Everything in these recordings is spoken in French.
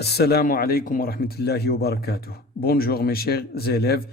Assalamu alaikum wa rahmatullahi wa barakatuh. Bonjour mes chers élèves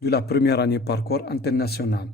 de la première année parcours international.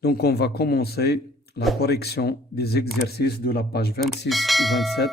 Donc on va commencer la correction des exercices de la page 26 et 27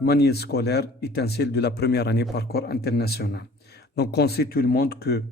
manuel scolaire étincelle de la première année parcours international. Donc on sait tout le monde que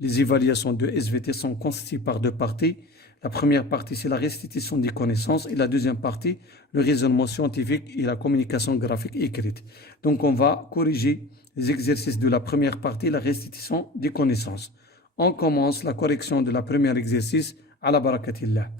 les évaluations de SVT sont constituées par deux parties. La première partie, c'est la restitution des connaissances et la deuxième partie, le raisonnement scientifique et la communication graphique écrite. Donc, on va corriger les exercices de la première partie, la restitution des connaissances. On commence la correction de la première exercice à la barakatillah.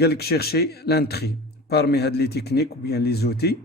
قالك chercher l'entrée parmi les techniques ou bien les outils.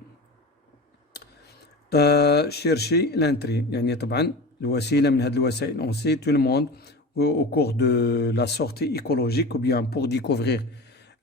chercher l'entrée يعني طبعا الوسيلة من هذه الوسائل. On sait tout le monde au cours de la sortie écologique ou bien pour découvrir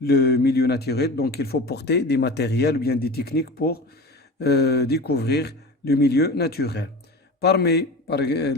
le milieu naturel. Donc, il faut porter des matériels ou bien des techniques pour découvrir le milieu naturel. Parmi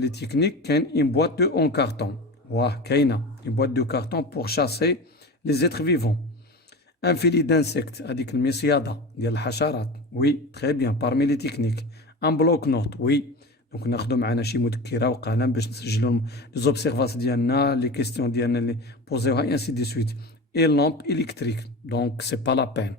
les techniques, il y a une boîte en carton. Une boîte de carton pour chasser les êtres vivants. Un filet d'insectes, avec le messiada, oui, très bien, parmi les techniques. Un bloc-notes, oui. Donc ناخذوا معنا شي مذكره وقلم باش نسجلوا لي زوبسيرفاسيون ديالنا لي كيستيون ديالنا اللي بوزيوها اي انسي دي سويت اي لامب الكتريك دونك سي با لا بين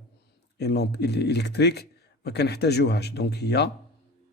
اي لامب الكتريك ما كنحتاجوهاش دونك هي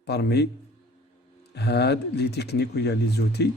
بارمي هاد لي تكنيك وهي لي زوتي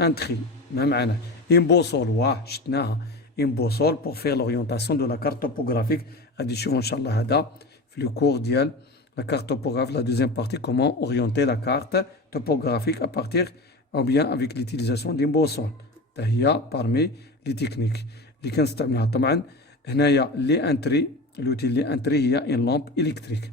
ان تري ما معنا ان بوصول واه شفناها ان بوصول بور فير لورينتاسيون دو لا كارت توبوغرافيك غادي نشوفوا ان شاء الله هذا في لو كور ديال la carte topographique, la deuxième partie, comment orienter la carte topographique à partir ou bien avec l'utilisation d'une boussole. هي parmi les techniques اللي كنستعملوها. طبعا هنايا لي انتري l'outil لي انتري هي une lampe électrique.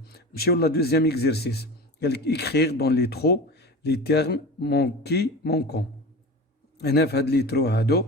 نمشيو لا دوزيام اكزرسيس قال لك écrire dans les trous les termes manquants. هنا في هاد لي ترو هادو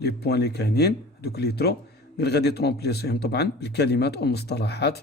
لي بوين اللي كاينين هادوك لي ترو اللي غادي ترومبليسيهم طبعا بالكلمات او المصطلحات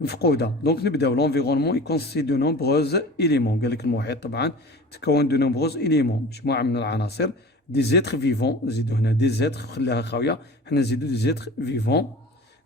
مفقودة. دونك نبداو لونفيرونمون يكونسيستي دو نومبروز إليمون. قالك المحيط طبعا تكون دو نومبروز إليمون مجموعة من العناصر دي زيتر فيفون. نزيدو هنا دي زيتر خليها خاوية حنا نزيدو دي زيتر فيفون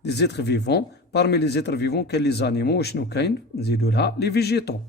دي زيتر فيفون. بارمي لي زيتر فيفون كاين لي زانيمو وشنو كاين نزيدو لها لي فيجيتون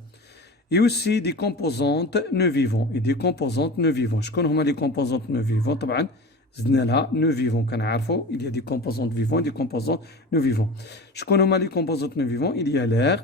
اي اوسي دي كومبوزونت نو فيفون اي دي كومبوزونت نو فيفون. شكون هما لي كومبوزونت نو فيفون؟ طبعا زدنا لها نو فيفون. كنعرفوا il y a des composantes vivantes des composantes non vivants. شكون هما لي كومبوزونت نو فيفون؟ il y a l'air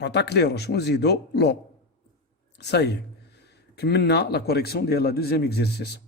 عطاك لي روش ونزيدو لو. صايي كملنا لا كوريكسيون ديال لا دوزيام اكزرسيس.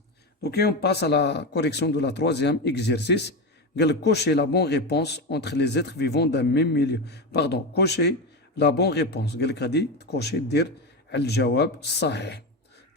دونك اون باس à la correction de la troisième exercice. قال لك cocher la bonne réponse entre les êtres vivants d'un même milieu. pardon cocher la bonne réponse. قال لك غادي تكوشي دير على الجواب الصحيح.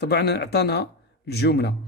طبعا عطانا الجمله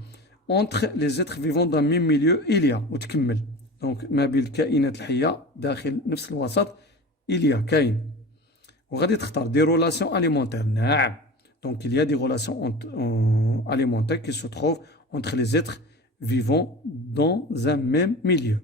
entre les êtres vivants d'un même milieu il y a وتكمل. دونك ما بين الكائنات الحية داخل نفس الوسط il y a كاين وغادي تختار دي رولاسيون أليمونتير. نعم دونك il y a des relations alimentaires qui se trouvent entre les êtres vivants dans un même milieu.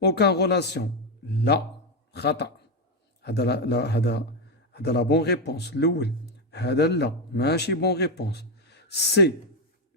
aucune relation لا خطأ. هذا لا بون ريبونس الأول. هذا لا ماشي بون ريبونس. سي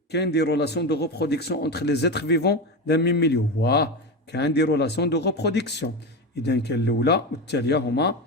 كاين دي رولاسيون دو ريبرودكسيون انتر لي زيتر فيفون دان ميم ميليو. واه كاين دي رولاسيون دو ريبرودكسيون. اذا كان الاولى والتاليه هما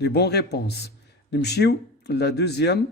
لي بون ريبونس. نمشيو لا دوزيام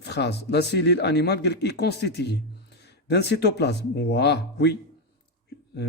فراز. لا سيليل انيمال قالك اي كونستيتيي دان سيتوبلازم. واه وي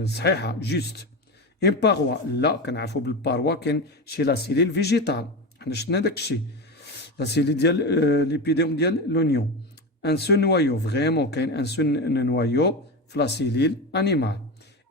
صحيحه جوست. ان باروا لا كنعرفوا بالباروا كاين شي لا سيليل فيجيتال حنا شفنا داك الشيء. لا سيليل ديال ليبيديوم ديال لونيون. Un seul noyau, vraiment, un seul noyau, la cellule animale.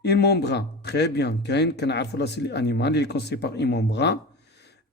Une membrane, très bien, la cellule animale, il est constitué par une membrane,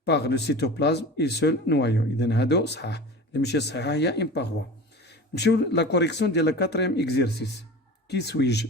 par le cytoplasme et seul noyau. إذن هذا صحيح. اللي ماشي صحيحة هي une paroi. نمشيو la correction ديال le quatrième exercice. Qui suis-je?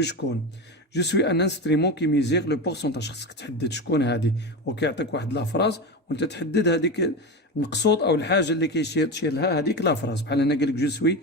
شكون؟ Je suis un instrument qui mesure le pourcentage. خصك تحدد شكون هادي وكيعطيك واحد لا فراز وانت تحدد هذيك المقصود او الحاجه اللي تشير لها هذيك لا فراز. بحال هنا قال لك جو سوي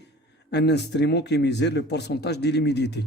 ان انسترومون كي ميزير لو بورسونتاج دي ليميديتي.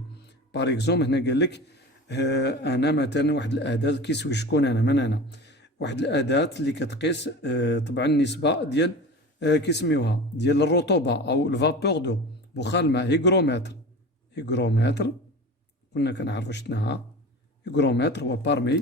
باغ اكزومبل هنا قال لك انا مثلا واحد الاداه كيسوي شكون انا من انا واحد الاداه اللي كتقيس طبعا النسبه ديال كيسميوها ديال الرطوبه او الفابور دو بخار الماء. هيغرومتر كنا كنعرفوا شفناها. هيغرومتر هو بارمي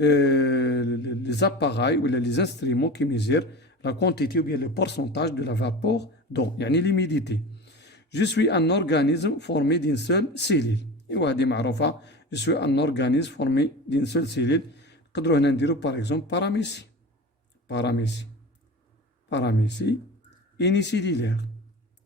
les appareils ou les instruments qui mesurent la quantité ou bien le pourcentage de la vapeur d'eau, يعني l'humidité. Je suis un organisme formé d'une seule cellule. وهذه معروفة. Je suis un organisme formé d'une seule cellule. نقدروا هنا نديرو par exemple paramécie. Paramécie. Paramécie unicellulaire.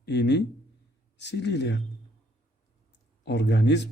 Unicellulaire. Organisme.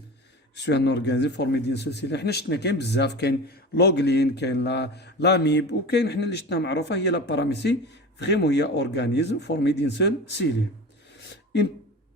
Je suis un organisme formé d'une seule cellule. حنا شفنا كاين بزاف، كاين لوغلين، كاين لاميب، وكاين حنا اللي شفنا معروفة هي لا باراميسي. فريمون هي organisme formé d'une seule cellule.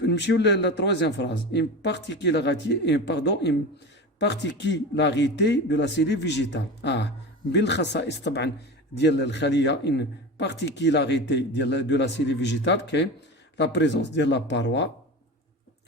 نمشيو لا troisième phrase. Une particularité de la cellule végétale. من الخصائص طبعا ديال الخلية. Une particularité de la cellule végétale كاين la présence ديال la paroi،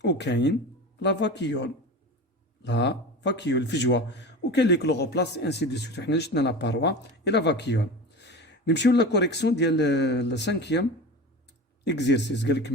وكاين la vacuole. لا vacuole الفجوة، وكاين لي كلوروبلاست انسي دو سويت. حنا شفنا لا باروا اي لا vacuole. نمشيو لا كوريكسيون ديال لا سانكيام اكزيرسيس. قالك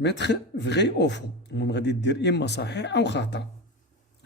ميتر فغي او فو. المهم غادي دير اما صحيح او خطا.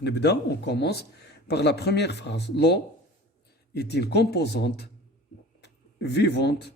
نبدا اون كومونس باغ لا بروميير فراز. لو est une composante vivante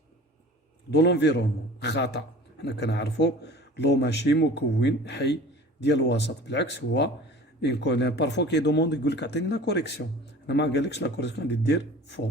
de l'environnement. خطا. حنا كنعرفوا لو ماشي مكون حي ديال الوسط، بالعكس هو بارفوا كيدوموند يقول لك عطيني لا كوريكسيون. انا ما قالكش لا كوريكسيون، غادي دير فو.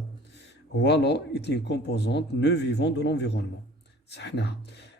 هو لو est une composante non vivante de l'environnement. صحناها.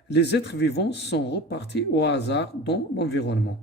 Les êtres vivants sont repartis au hasard dans l'environnement.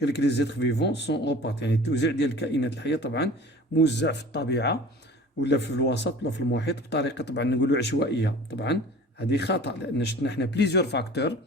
قال لك les êtres vivants sont repartis، يعني التوزيع ديال الكائنات الحيه طبعا موزع في الطبيعه ولا في الوسط ولا في المحيط بطريقه طبعا نقولوا عشوائيه. طبعا هذه خطا، لان شفنا حنا بليزيور فاكتور.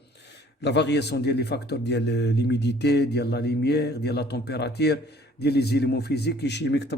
La variation des facteurs de l'humidité, de la lumière, de la température, des éléments physiques et chimiques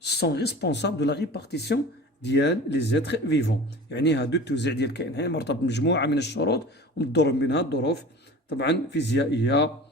sont responsables de la répartition des êtres vivants. يعني هادو التوزيع ديال الكائنات مرتبط بمجموعة من الشروط ومتضرب منها الظروف طبعا فيزيائية،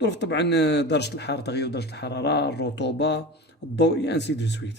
ظروف طبعا درجة الحرارة، تغير درجة الحرارة، الرطوبة، الضوء انسي دو سويت.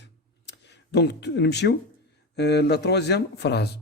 دونك نمشيو لا تروازيام فراز.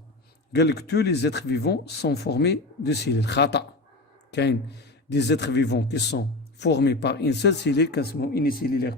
قال لك tous les êtres vivants sont formés de cellules. خطأ. كاين des êtres vivants qui sont formés par une seule cellule كنسمو unicellulaire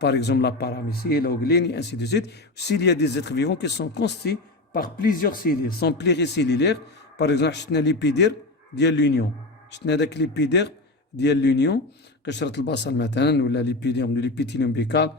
par exemple la paramécie, l'oglène et ainsi de suite. S'il y a des êtres vivants qui sont constitués par plusieurs cellules, sont pluricellulaires. par exemple شفنا ليبيدير ديال l'union، شفنا داك ليبيدير ديال l'union قشرة البصل مثلا، ولا ليبيديوم دو l'épithélium buccal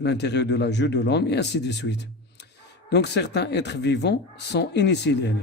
de l'intérieur de la joue de l'homme et ainsi de suite. Donc certains êtres vivants sont unicellulaires.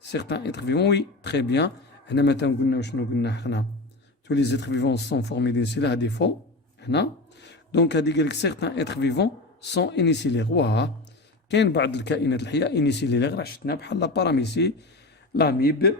Certains êtres vivants, oui, très bien. هنا مثلا قلنا شنو قلنا حنا tous les êtres vivants sont formés d'une cellule. هادي فو هنا. دونك هادي قالك certains êtres vivants sont unicellulaires. واه كاين بعض الكائنات الحيه unicellulaires راه شفنا بحال لا باراميسي، لاميب،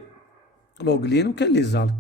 لوغلين، وكاين لي زال.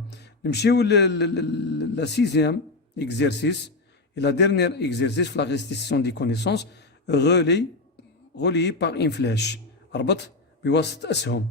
نمشيو لا سيزيام اكزيرسيس et la dernière exercice في la restitution des connaissances relié par une flèche. ربط بواسطة أسهم.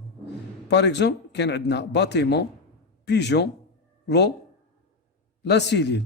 Par exemple كان عندنا باتيمون، بيجون، لو، لا cellule،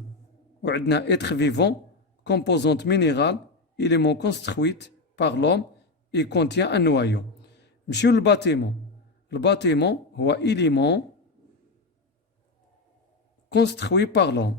وعندنا être vivant، composante minérale، élément construite par l'homme et contient un noyau. نمشيو للباتيمون. الباتيمون هو élément construit par l'homme.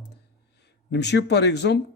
نمشيو par exemple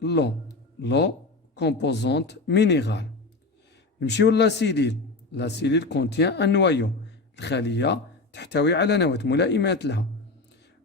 l'eau composante minérale. نمشيو لا cellule. La cellule contient un noyau. الخلية تحتوي على نواة ملائمات لها.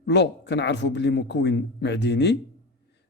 لو كنعرفوا بلي مكون معدني.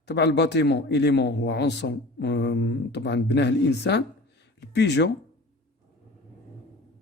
طبعا الباتيمون إليمون هو عنصر طبعا بناه الإنسان. البيجون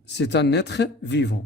c'est un être vivant.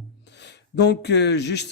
Donc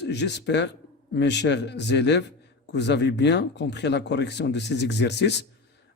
j'espère mes chers élèves que vous avez bien compris la correction de ces exercices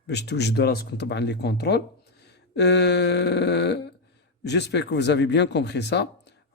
باش توجدوا راسكم طبعا les contrôles. J'espère que vous avez bien compris ça.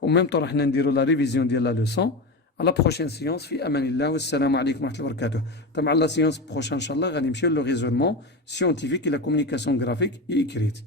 En même temps راح نديروا la révision ديال la leçon. À la prochaine séance في أمان الله والسلام عليكم ورحمة الله وبركاته. طبعا la séance prochaine إن شاء الله غادي نمشيو لو raisonnement scientifique et la communication graphique et écrite.